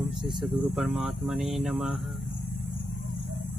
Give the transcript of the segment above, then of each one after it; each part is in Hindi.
ओम श्री सद्गुरु परमात्मने नमः।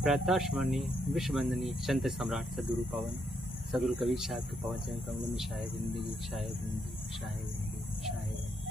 प्रातःस्मरणीय विश्ववंदनीय संत सम्राट सद्गुरु पवन सद्गुरु कबीर साहब के पवन चरण कमलों में शाये जिंदगी शाये जिंदगी शाये जिंदगी शाये जिंदगी।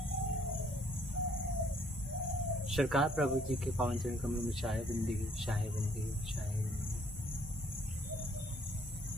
सरकार प्रभु जी के पवन चरण कमलों में शाये जिंदगी शाये जिंदगी शाये जिंदगी।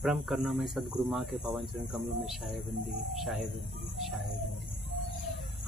परम करुणा में सद्गुरु माँ के पवन चरण कमलों में शाये जिंदगी शाये जिंदगी शाये जिंदगी।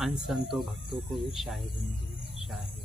अन संतों भक्तों को भी शाये जिंदगी शाये जिंदगी।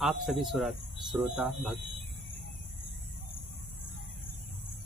आप सभी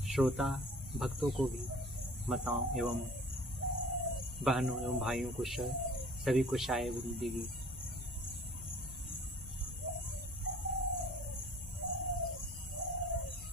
श्रोता भक्तों को भी, माताओं एवं बहनों एवं भाइयों को सभी को शाये जिंदगी।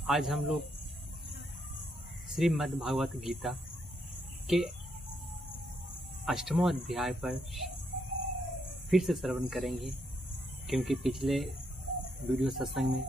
आज हम लोग श्रीमद् भागवत गीता के 8वां अध्याय पर फिर से श्रवण करेंगे, क्योंकि पिछले वीडियो सत्संग में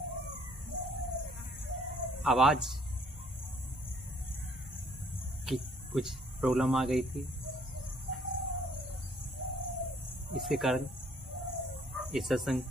आवाज की कुछ प्रॉब्लम आ गई थी। इसके कारण इस सत्संग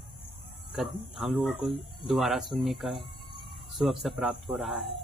का हम लोगों को दोबारा सुनने का सुअवसर प्राप्त हो रहा है।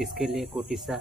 इसके लिए कोटिसा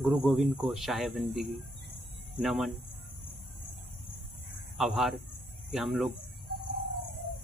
गुरु गोविंद को शाये जिंदगी नमन आभार कि हम लोग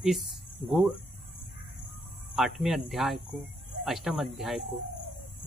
इस 8वें अध्याय को 8वां अध्याय को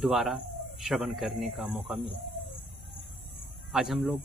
दोबारा श्रवण करने का मौका मिला। आज हम लोग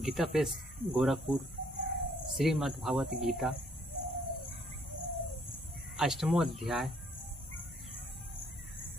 गीता प्रेस गोरखपुर श्रीमद् भागवत गीता 8वां अध्याय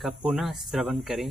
का पुनः श्रवण करें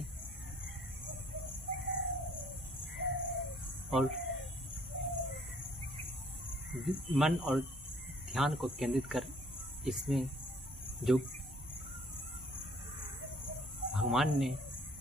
और मन और ध्यान को केंद्रित कर इसमें जो भगवान ने,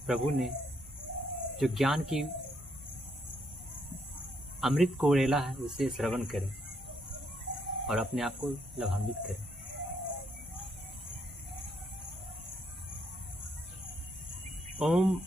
प्रभु ने जो ज्ञान की अमृत को उड़ेला है उसे श्रवण करें और अपने आप को लाभान्वित करें। ओम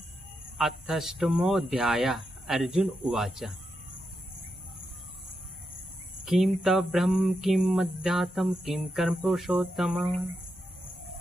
अष्टमोऽध्याय। अर्जुन उवाच किं तव ब्रह्म किं मध्यात्म किं कर्म पुरुषोत्तम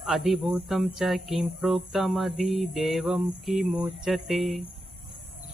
अधिभूतं च किं प्रोक्तम अधिदेवं किमुच्यते।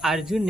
अर्जुन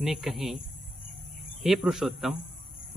ने कहे, हे पुरुषोत्तम,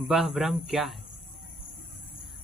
वह ब्रह्म क्या है,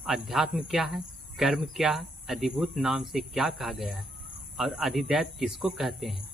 अध्यात्म क्या है, कर्म क्या है, अधिभूत नाम से क्या कहा गया है और अधिदैव किसको कहते हैं।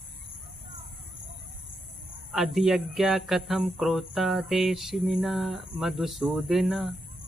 अधियज्ञ कथम क्रोता देशिमिना मधुसूदन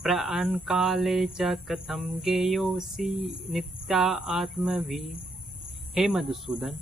प्रअन काले च कथम गेयोसी नित्या आत्मभि। हे मधुसूदन,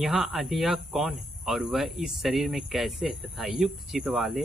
यहाँ अधियज्ञ कौन है और वह इस शरीर में कैसे है तथा युक्त चित्त वाले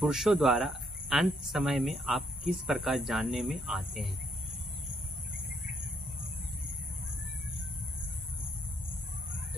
पुरुषों द्वारा अंत समय में आप किस प्रकार जानने में आते हैं।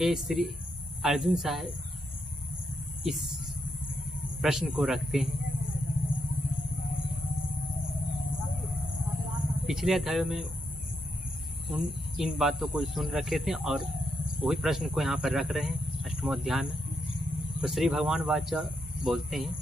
ए श्री अर्जुन साहब इस प्रश्न को रखते हैं। पिछले अध्यायों में इन बातों को सुन रखे थे और वही प्रश्न को यहाँ पर रख रहे हैं 8वां अध्याय में। तो श्री भगवान वाचा बोलते हैं,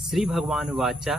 श्री भगवान वाचा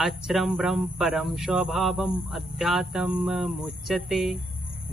अक्षरम ब्रह्म परम स्वभावम अध्यात्म मुच्यते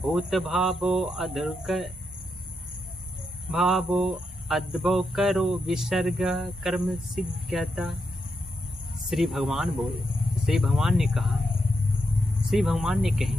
भूत भावो अधर्क भावो अद्भो करो विसर्ग कर्म सिद्ध्यता। श्री भगवान ने कहे,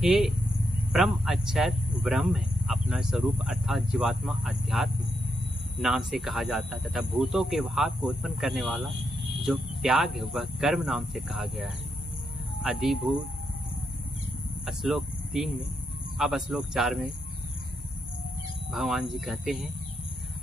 हे परम अक्षर ब्रह्म है, अपना स्वरूप अर्थात जीवात्मा अध्यात्म नाम से कहा जाता है तथा भूतों के भाव को उत्पन्न करने वाला जो त्याग है वह कर्म नाम से कहा गया है। अधिभूत श्लोक 3 में। अब श्लोक 4 में भगवान जी कहते हैं,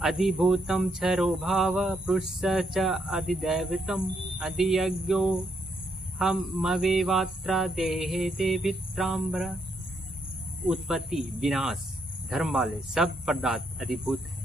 अधिभूतम क्षरो भाव पुरुष च अधिदैवतम अधियज्ञो हम मवेवात्रा देहे देवित्राम्बर। उत्पत्ति विनाश धर्म वाले सब पदार्थ अधिभूत है,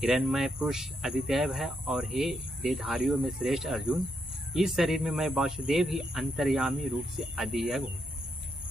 हिरण्मय पुरुष अधिदैव है। और हे देहधारियों में श्रेष्ठ अर्जुन, इस शरीर में मैं वासुदेव ही अंतर्यामी रूप से अधियज्ञ हूँ।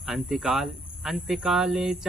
अंत्यकाल अंतकाले च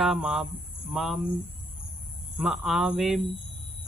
मावेम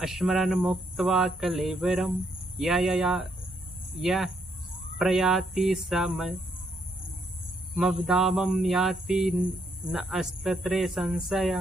स्मरण मुक्त्वा कलेवरम यः प्रयाति स मवदामम याति न अस्तत्रे संशय।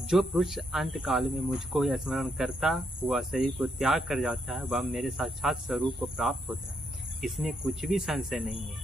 जो पुरुष अंतकाल में मुझको स्मरण करता हुआ शरीर को त्याग कर जाता है, वह मेरे साक्षात स्वरूप को प्राप्त होता है, इसमें कुछ भी संशय नहीं है।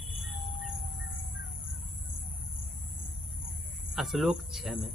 श्लोक 6 में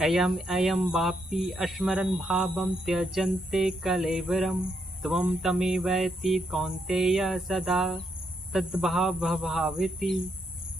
अयम अयम वापि स्मरन् भावं त्यजन्ते कलेवरम त्वं तमेवैति कौन्तेय सदा तद्भावभाविति।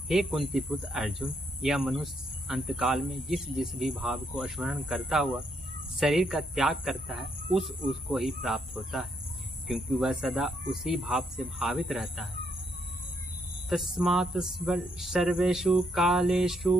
हे कुंती पुत्र अर्जुन, यह मनुष्य अंतकाल में जिस जिस भी भाव को स्मरण करता हुआ शरीर का त्याग करता है, उसको ही प्राप्त होता है, क्योंकि वह सदा उसी भाव से भावित रहता है। तस्मात् सर्वेषु कालेषु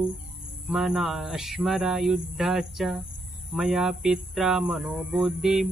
मना स्मर युद्ध च मया पित्रा मनोबुद्धिं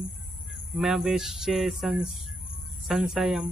मवेश्य संशयम्।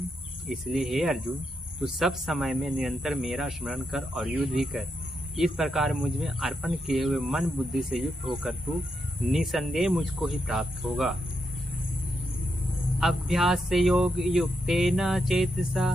इसलिए हे अर्जुन, तू सब समय में निरंतर मेरा स्मरण कर और युद्ध भी कर। इस प्रकार मुझ में अर्पण किए हुए मन बुद्धि से युक्त होकर तू निसंदेह मुझको ही प्राप्त होगा। अभ्यास योग युक्तेन चेतसा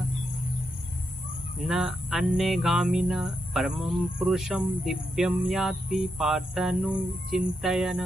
न अन्यगामिन परमं पुरुषं दिव्यं याति पार्थानुचिन्तयन्।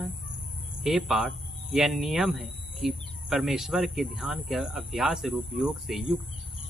हे पार्थ, यह नियम है कि परमेश्वर के ध्यान के अभ्यास रूप योग से युक्त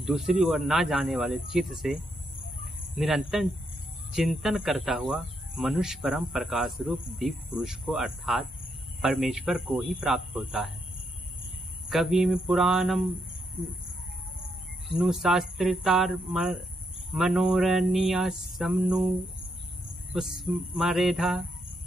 दूसरी ओर ना जाने वाले चित्त से निरंतर चिंतन करता हुआ मनुष्य परम प्रकाश रूप दिव्य पुरुष को अर्थात परमेश्वर को ही प्राप्त होता है। कविम पुराणम नुशास्त्रितार मनोरण्या समनु स्मरेधा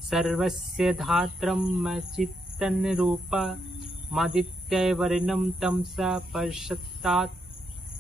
सर्वस्य धात्रम चित्तन रूपा मादित्य वर्णम तमसा पश्चात।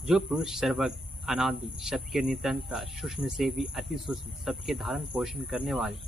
जो पुरुष सर्वज्ञ अनादि सबके नितंता सूक्ष्म से भी अति सूक्ष्म सबके धारण पोषण करने वाले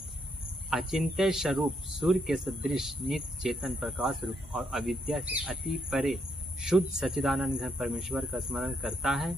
अचिंत्य स्वरूप सूर्य के सदृश नित्य चेतन प्रकाश रूप और अविद्या से अति परे शुद्ध सच्चिदानंद घन परमेश्वर का स्मरण करता है।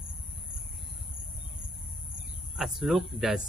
श्लोक 10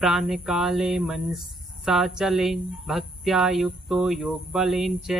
प्राण काले मनसा चलेन भक्त्या युक्तो योग बलेन च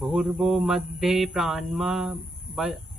भूर्भो मध्ये प्राणमा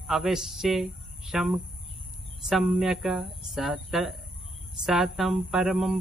अवश्य सम्यक सतम परमं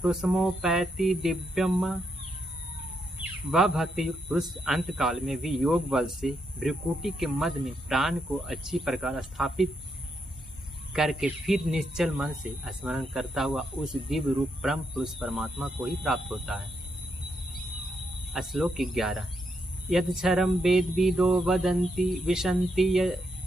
पुरुषमोपैति दिव्यम। वह भक्ति युक्त पुरुष अंतकाल में भी योग बल से भ्रुकुटी के मध्य में प्राण को अच्छी प्रकार स्थापित करके फिर निश्चल मन से स्मरण करता हुआ उस दिव्य रूप परम पुरुष परमात्मा को ही प्राप्त होता है। श्लोक 11 यदक्षरं वेदविदो वदन्ति विशन्ति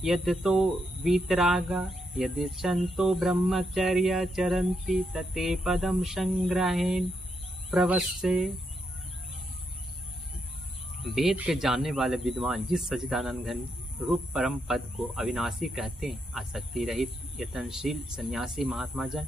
यदतो वीतरागा यदिच्छन्तो ब्रह्मचर्य चरन्ति तते पदं संग्रहेण प्रवस्ये। वेद के जानने वाले विद्वान जिस सच्चिदानंद घन रूप परम पद को अविनाशी कहते हैं, आसक्ति रहित यतनशील सन्यासी महात्मा जन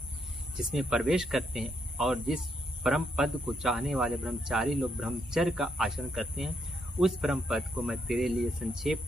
जिसमें प्रवेश करते हैं और जिस परम पद को चाहने वाले ब्रह्मचारी लोग ब्रह्मचर्य का आचरण करते हैं, उस परम पद को मैं तेरे लिए संक्षेप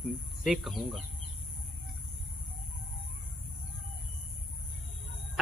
से कहूंगा।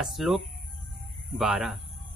श्लोक 12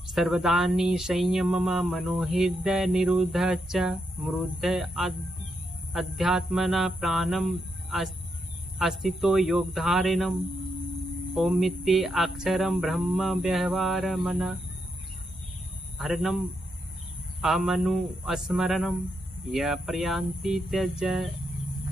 सर्वदानि संयमम मनोहृदय निरुद्ध च मृद अध्यात्मना प्राणम अस्तितो योगधारिणम ओमिति अक्षरम ब्रह्म व्यवहार मन हरणम अमनु स्मरणम य प्रयान्ति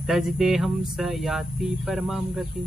तजदेहम स याति परमां गति।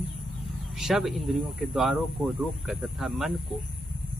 सब इंद्रियों के द्वारों को रोककर तथा मन को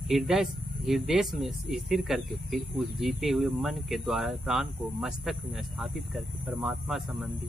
हृदय में स्थिर करके फिर उस जीते हुए मन के द्वारा प्राण को मस्तक में स्थापित करके परमात्मा संबंधी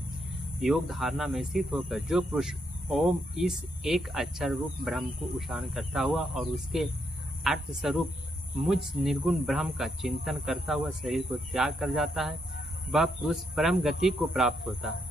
योग धारणा में स्थित होकर जो पुरुष ओम इस एक अक्षर रूप ब्रह्म को उच्चारण करता हुआ और उसके अर्थ स्वरूप मुझ निर्गुण ब्रह्म का चिंतन करता हुआ शरीर को त्याग कर जाता है, वह पुरुष परम गति को प्राप्त होता है।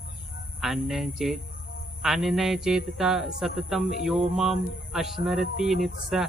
अन्य चेतता सततम यो माम स्मरति नित्सः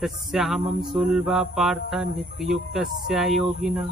तस्याहमं सुलभा पार्थ नित्ययुक्तस्य योगिनः।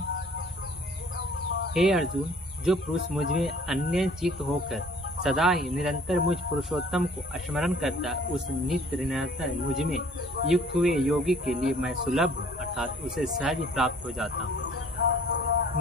हे अर्जुन, जो पुरुष मुझ में अन्य चित होकर सदा ही निरंतर मुझ पुरुषोत्तम को स्मरण करता उस नित्य निरंतर मुझ में युक्त हुए योगी के लिए मैं सुलभ हूँ, अर्थात उसे सहज ही प्राप्त हो जाता हूँ।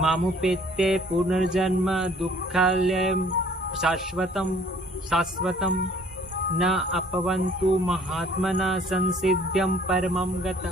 मामुपेत्य पुनर्जन्म दुःखालयं शाश्वतम न अपवन्तु महात्मना संसिद्ध्यं परमं गता।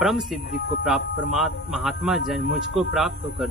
परम सिद्धि को प्राप्त महात्मा जन मुझको प्राप्त होकर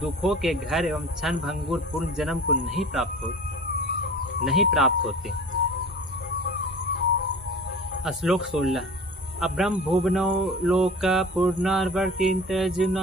दुखों के घर एवं क्षण भंगुर पूर्ण जन्म को नहीं प्राप्त होते। श्लोक 16। अब्रह्म भुवनो लोक पुनर्वर्तित अर्जुन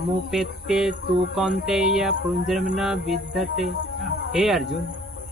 मुपेत्य तु कौन्तेय पुनर्जन्म न विद्यते। हे अर्जुन,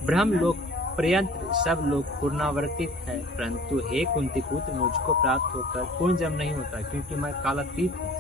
ब्रह्म लोक पर्यंत सब लोग पुनरावर्तित है, परंतु हे कुंती पुत्र मुझको प्राप्त होकर पूर्ण जन्म नहीं होता, क्योंकि मैं कालातीत हूँ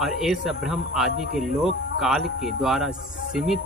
और ये सब ब्रह्म आदि के लोक काल के द्वारा सीमित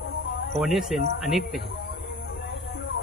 होने से अनित्य है।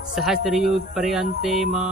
सहस्रयुग पर्यन्ते मा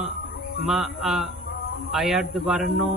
अयर्धवर्णो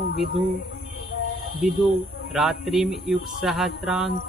विदु रात्रिम युग सहस्रांत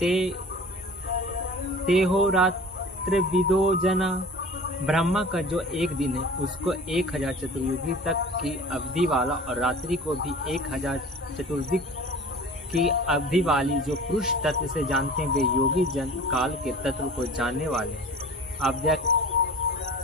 ते हो रात्र विदो जना। ब्रह्मा का जो एक दिन है उसको 1000 चतुर्युगी तक की अवधि वाला और रात्रि को भी 1000 चतुर्युगी की अवधि वाली जो पुरुष तत्व से जानते हैं वे योगी जन काल के तत्व को जानने वाले हैं।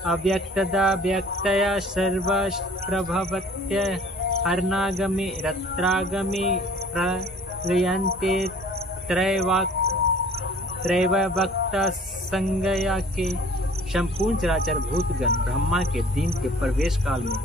अव्यक्तदा व्यक्तया सर्व प्रभवत्य हरनागमे रत्रागमे प्रलयन्ते त्रैवक्त संज्ञा के संपूर्ण चराचर भूतगण ब्रह्मा के दिन के प्रवेश काल में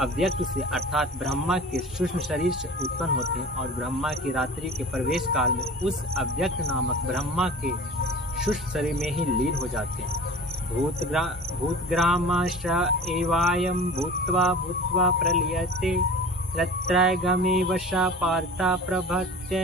अव्यक्त से अर्थात ब्रह्मा के सूक्ष्म शरीर से उत्पन्न होते हैं और ब्रह्मा की रात्रि के प्रवेश काल में उस अव्यक्त नामक ब्रह्मा के सूक्ष्म शरीर में ही लीन हो जाते हैं। भूतग्रामाश्च एवायं भूत्वा प्रलीयते रत्रैगमे वशा पार्था प्रभत्य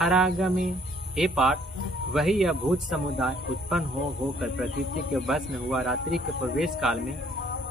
हरागमे। हे पार्थ, वही यह भूत समुदाय उत्पन्न होकर प्रकृति के वश में हुआ रात्रि के प्रवेश काल में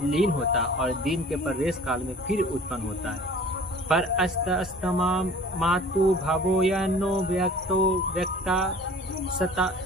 लीन होता और दिन के प्रवेश काल में फिर उत्पन्न होता है। पर अस्तमा मातु भवो यन्नो व्यक्ता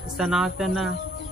सनातन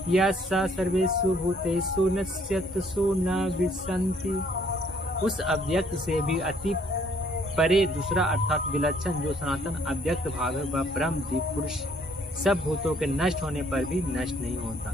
यस सर्वेषु भूतेषु नश्यत्सु न विसन्ति। उस अव्यक्त से भी अति परे दूसरा अर्थात विलक्षण जो सनातन अव्यक्त भाग है वह ब्रह्म दीप पुरुष सब भूतों के नष्ट होने पर भी नष्ट नहीं होता।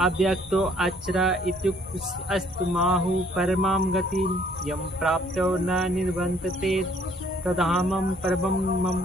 अव्यक्तो अचरा इत्युक्तस्तमाहु परमां गतिं यं प्राप्तो न निर्वन्तते तदाहमं परमं।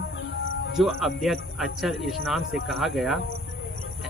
जो अव्यक्त अक्षर इस नाम से कहा गया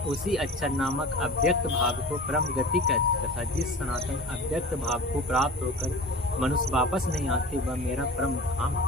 उसी अक्षर नामक अव्यक्त भाग को परम गति कहते तथा जिस सनातन अव्यक्त भाग को प्राप्त होकर मनुष्य वापस नहीं आते वह मेरा परम धाम है।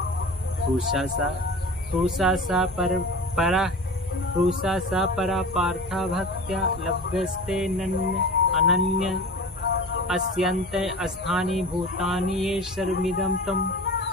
पुरुषा सा परा पार्था भक्त्या लभ्यस्ते अनन्य अस्यन्त स्थानी भूतानि ये सर्वमिदं तम।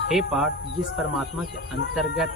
हे पार्थ, जिस परमात्मा के अंतर्गत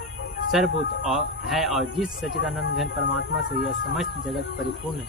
सर्वभूत है और जिस सच्चिदानंद घन परमात्मा से यह समस्त जगत परिपूर्ण है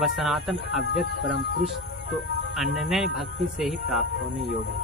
वह सनातन अव्यक्त परम पुरुष तो अनन्य भक्ति से ही प्राप्त होने योग्य है।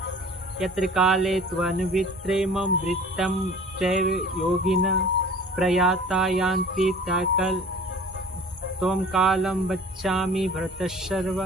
यत्र काले त्वन्वित्रेमं वृत्तं चैव योगिनः प्रयाता यान्ति तकल त्वं कालम बच्चामि भरतशर्व।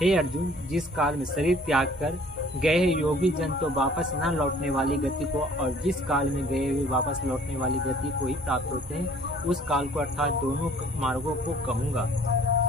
हे अर्जुन, जिस काल में शरीर त्याग कर गए योगी जन तो वापस न लौटने वाली गति को और जिस काल में गए हुए वापस लौटने वाली गति को ही प्राप्त होते हैं उस काल को अर्थात दोनों मार्गों को कहूँगा।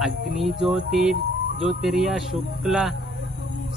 अग्नि ज्योतिर्या शुक्ल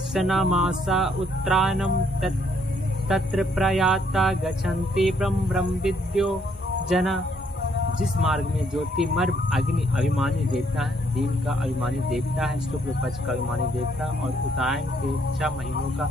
सनामासा उत्तरायणम तत्र प्रयाता गच्छन्ति ब्रह्म विद्यो जना। जिस मार्ग में ज्योति मर्म अग्नि अभिमानी देवता है, दिन का अभिमानी देवता है, शुक्ल पक्ष का अभिमानी देवता और उत्तरायण के 6 महीनों का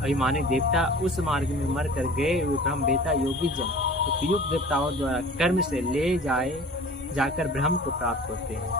अभिमानी देवता, उस मार्ग में मर कर गए हुए ब्रह्मवेता योगी जन उपयुक्त देवताओं द्वारा कर्म से ले जाकर ब्रह्म को प्राप्त होते हैं।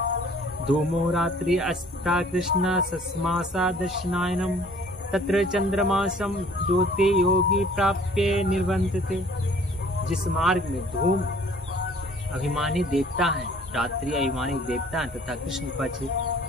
धूमो रात्रि अस्ता कृष्ण सस्मासा दक्षिणायनम तत्र चंद्रमासम ज्योति योगी प्राप्य निर्वंतते। जिस मार्ग में धूम अभिमानी देवता है, रात्रि अभिमानी देवता है तथा कृष्ण पक्ष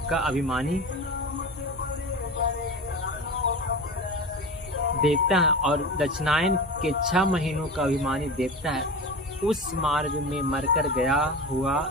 का अभिमानी देवता है और दक्षिणायन के 6 महीनों का अभिमानी देवता है, उस मार्ग में मरकर गया हुआ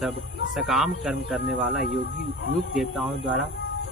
सब सकाम कर्म करने वाला योगी युग देवताओं द्वारा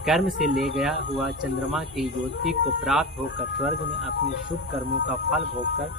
कर्म से ले गया हुआ चंद्रमा की ज्योति को प्राप्त होकर स्वर्ग में अपने शुभ कर्मों का फल भोगकर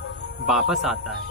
वापस आता है।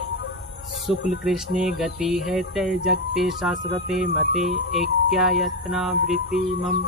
शुक्ल कृष्णे गति है ते जगते शाश्वते मते एक्या यत्नावृत्ति मम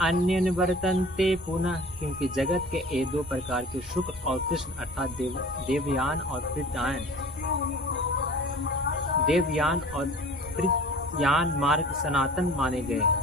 अन्य वर्तन्ते पुनः, क्योंकि जगत के ये दो प्रकार के शुक्ल और कृष्ण अर्थात देवयान और प्रत्यायन, देवयान और प्रत्यायन मार्ग सनातन माने गए हैं।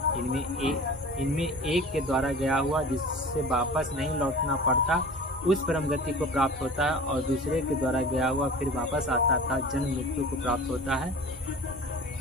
इनमें एक के द्वारा गया हुआ जिससे वापस नहीं लौटना पड़ता उस परम गति को प्राप्त होता है, और दूसरे के द्वारा गया हुआ फिर वापस आता था जन्म मृत्यु को प्राप्त होता है।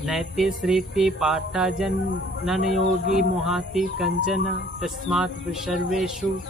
नैते श्रीति पाठा जनन योगी मोहाति कंचन तस्मात् सर्वेषु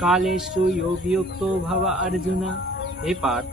कालेषु योगयुक्तो भव अर्जुन। हे पार्थ,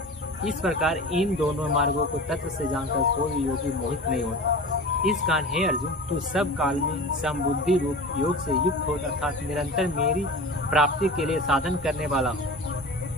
इस प्रकार इन दोनों मार्गों को तत्व से जानकर कोई योगी मोहित नहीं होता। इस कारण हे अर्जुन, तू सब काल में समबुद्धि रूप योग से युक्त हो अर्थात निरंतर मेरी प्राप्ति के लिए साधन करने वाला हो।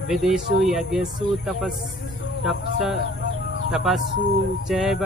विदेशु यज्ञेषु तपस्सु चैव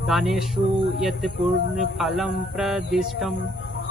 दानेषु यत् पुण्य फलं प्रदिष्टम्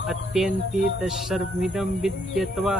अत्यन्ति तत्सर्वमिदं विद्यत्वा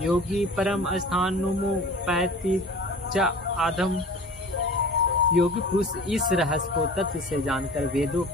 योगी परम स्थानमुपैति च आधम। योगी पुरुष इस रहस्य को तत्व से जानकर वेदों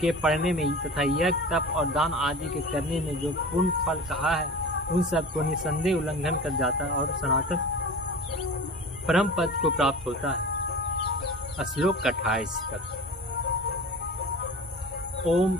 के पढ़ने में तथा यज्ञ तप और दान आदि के करने में जो पुण्य फल कहा है उन सब को निसंदेह उल्लंघन कर जाता है और सनातन परम पद को प्राप्त होता है। श्लोक 28 तक। ओम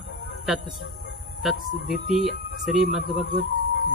तत्सदिति श्रीमद्भगवत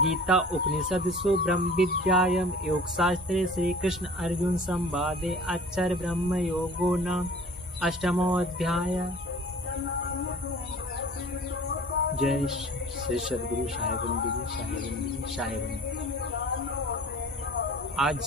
गीता उपनिषदसु ब्रह्म विद्यायां योगशास्त्रे श्री कृष्ण अर्जुन संवादे अक्षर ब्रह्म योगो नाम 8वां अध्याय। जय श्री सद्गुरु साहिब आज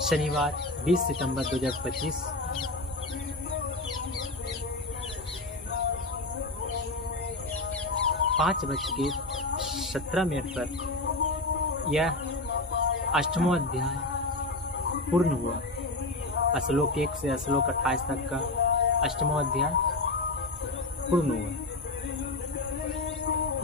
शनिवार 20 सितंबर 2025 5:17 पर यह 8वां अध्याय पूर्ण हुआ। श्लोक 1 से श्लोक 28 तक का 8वां अध्याय पूर्ण हुआ।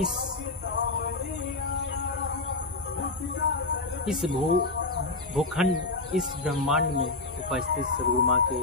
इस भूखंड, इस ब्रह्मांड में उपस्थित सद्गुरु माँ के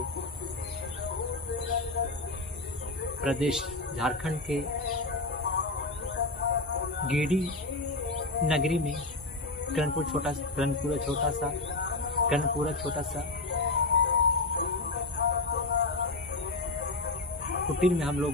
प्रदेश झारखंड के गिरिडीह नगरी में कर्णपुरा छोटा सा कुटीर में हम लोग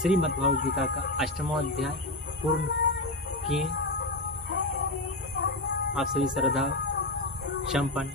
श्रीमद् भगवद गीता का 8वां अध्याय पूर्ण किए। आप सभी श्रद्धा संपन्न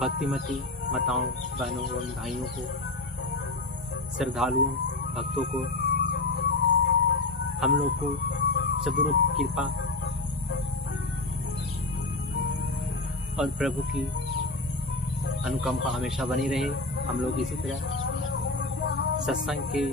भक्तिमती माताओं, बहनों एवं भाइयों को, श्रद्धालुओं, भक्तों को, हम लोग को सद्गुरु की कृपा और प्रभु की अनुकंपा हमेशा बनी रहे। हम लोग इसी तरह सत्संग के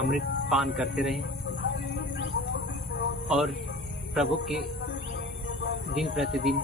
अमृत पान करते रहें और प्रभु के दिन प्रतिदिन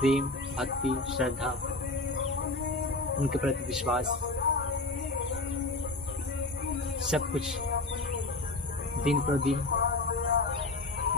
प्रेम, भक्ति, श्रद्धा, उनके प्रति विश्वास सब कुछ दिन पर दिन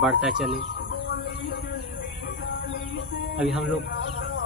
बढ़ता चले। अभी हम लोग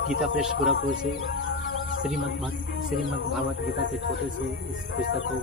गीता प्रेस गोरखपुर से श्रीमद् भागवत गीता के छोटे से इस पुस्तक को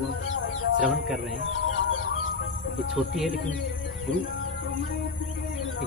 श्रवण कर रहे हैं। ये छोटी है लेकिन गुरु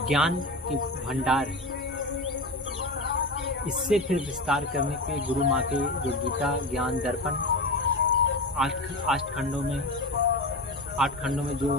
ज्ञान की भंडार है। इससे फिर विस्तार करने के गुरु माँ के जो गीता ज्ञान दर्पण 8 खंडों में जो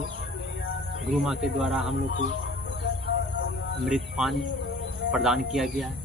गुरु माँ के द्वारा हम लोग को अमृतपान प्रदान किया गया है,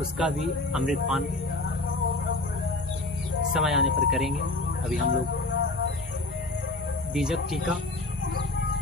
उसका भी अमृतपान समय आने पर करेंगे। अभी हम लोग बीजक टीका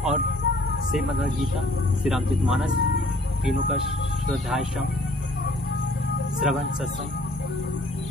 और श्रीमद् भगवद गीता, श्री रामचरितमानस तीनों का स्वाध्याय श्रवण सत्संग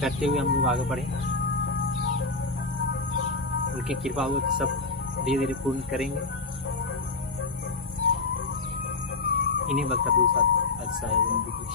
करते हुए हम लोग आगे बढ़े। उनकी कृपा हो तो सब धीरे धीरे पूर्ण करेंगे। इन्हीं वक्तव्यों के साथ आज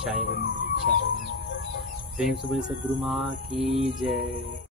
शायद प्रेम से बोले सद्गुरु माँ की जय।